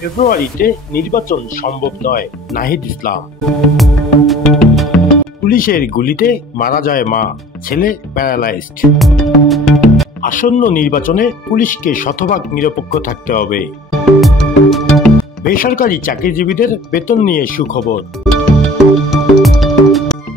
ফেব্রুয়ারিতে নির্বাচন সম্ভব নয়, নাহিদ ইসলাম। পুলিশের গুলিতে মারা যায় মা, ছেলে প্যারালাইজড। আসন্ন নির্বাচনে পুলিশকে শতভাগ নিরপেক্ষ থাকতে হবে। বেসরকারি চাকরিজীবীদের বেতন নিয়ে সুখবর।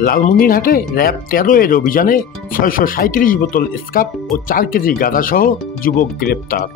লালমনিরহাটে র্যাব 13 এর অভিযানে 637 বোতল স্কাপ ও 4 কেজি গাঁজাসহ যুবক গ্রেপ্তার।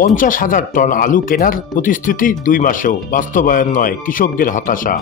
50,000 টন আলু কেনার প্রতিশ্রুতি 2 মাসেও বাস্তবায়ন নয়, কৃষকদের হতাশা।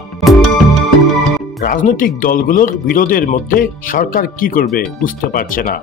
রাজনৈতিক দলগুলোর বিরোধের মধ্যে সরকার কি করবে বুঝতে পারছে না।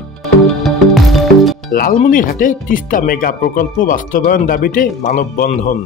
লালমনিরহাটে তিস্তা মেগা প্রকল্প বাস্তবায়ন দাবিতে মানববন্ধন।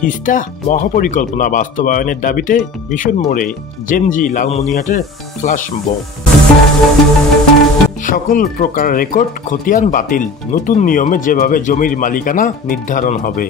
তিস্তা মহাপরিকল্পনা বাস্তবায়নের দাবিতে মিশন মোড়ে জেনজি লালমনিরহাটের ফ্ল্যাশ মব। সকল প্রকার রেকর্ড খতিয়ান বাতিল, নতুন নিয়মে যেভাবে জমির মালিকানা নির্ধারণ হবে।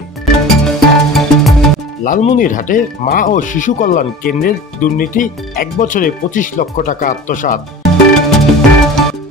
লালমনিরহাটে মা ও শিশু কল্যাণ কেন্দ্রের দুর্নীতি, 1 বছরে 25 লক্ষ টাকা আত্মসাৎ।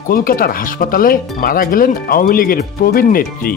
কলকাতার হাসপাতালে মারা গেলেন আওয়ামী লীগের প্রবীণ নেত্রী।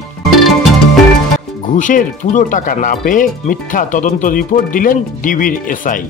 ঘুষের পুরো টাকা না পেয়ে মিথ্যা তদন্ত রিপোর্ট দিলেন ডিবির এসআই।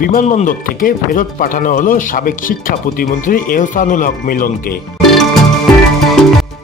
বিমানবন্দর থেকে ফেরত পাঠানো হলো সাবেক শিক্ষা প্রতিমন্ত্রী এহসানুল হক মিলনকে।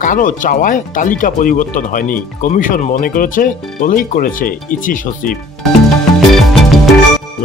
কারো চাওয়ায় তালিকা পরিবর্তন হয়নি, কমিশন মনে করেছে বলেই করেছে ইসি সচিব।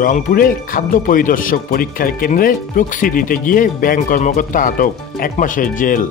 রংপুরে খাদ্য পরিদর্শক পরীক্ষার কেন্দ্রে প্রক্সি দিতে গিয়ে ব্যাংক কর্মকর্তা আটক, 1 মাসের জেল।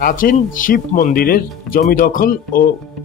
প্রাচীন শিব মন্দিরের জমি দখল ও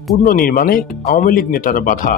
পুনর্নির্মাণে আওয়ামী লীগ নেতার বাধা।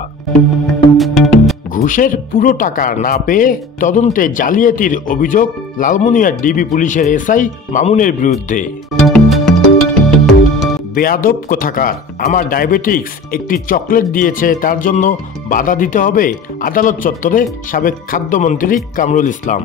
ঘুষের পুরো টাকা না পেয়ে তদন্তে জালিয়াতির অভিযোগ লালমনিরহাট ডিবি পুলিশের এসআই মামুনের বিরুদ্ধে। বেয়াদব কোথাকার, আমার ডায়াবেটিক্স, একটি চকলেট দিয়েছে তার জন্য বাধা দিতে হবে, আদালত চত্বরে সাবেক খাদ্যমন্ত্রী কামরুল ইসলাম।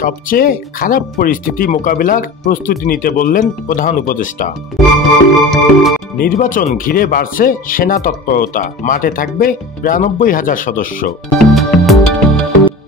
সবচেয়ে খারাপ পরিস্থিতি মোকাবিলার প্রস্তুতি নিতে বললেন প্রধান উপদেষ্টা। নির্বাচন ঘিরে বাড়ছে সেনা তৎপরতা, মাঠে থাকবে 92,000 সদস্য।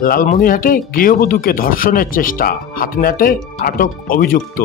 লালমনিরহাটে গৃহবধূকে ধর্ষণের চেষ্টা, হাতে নাতে আটক অভিযুক্ত।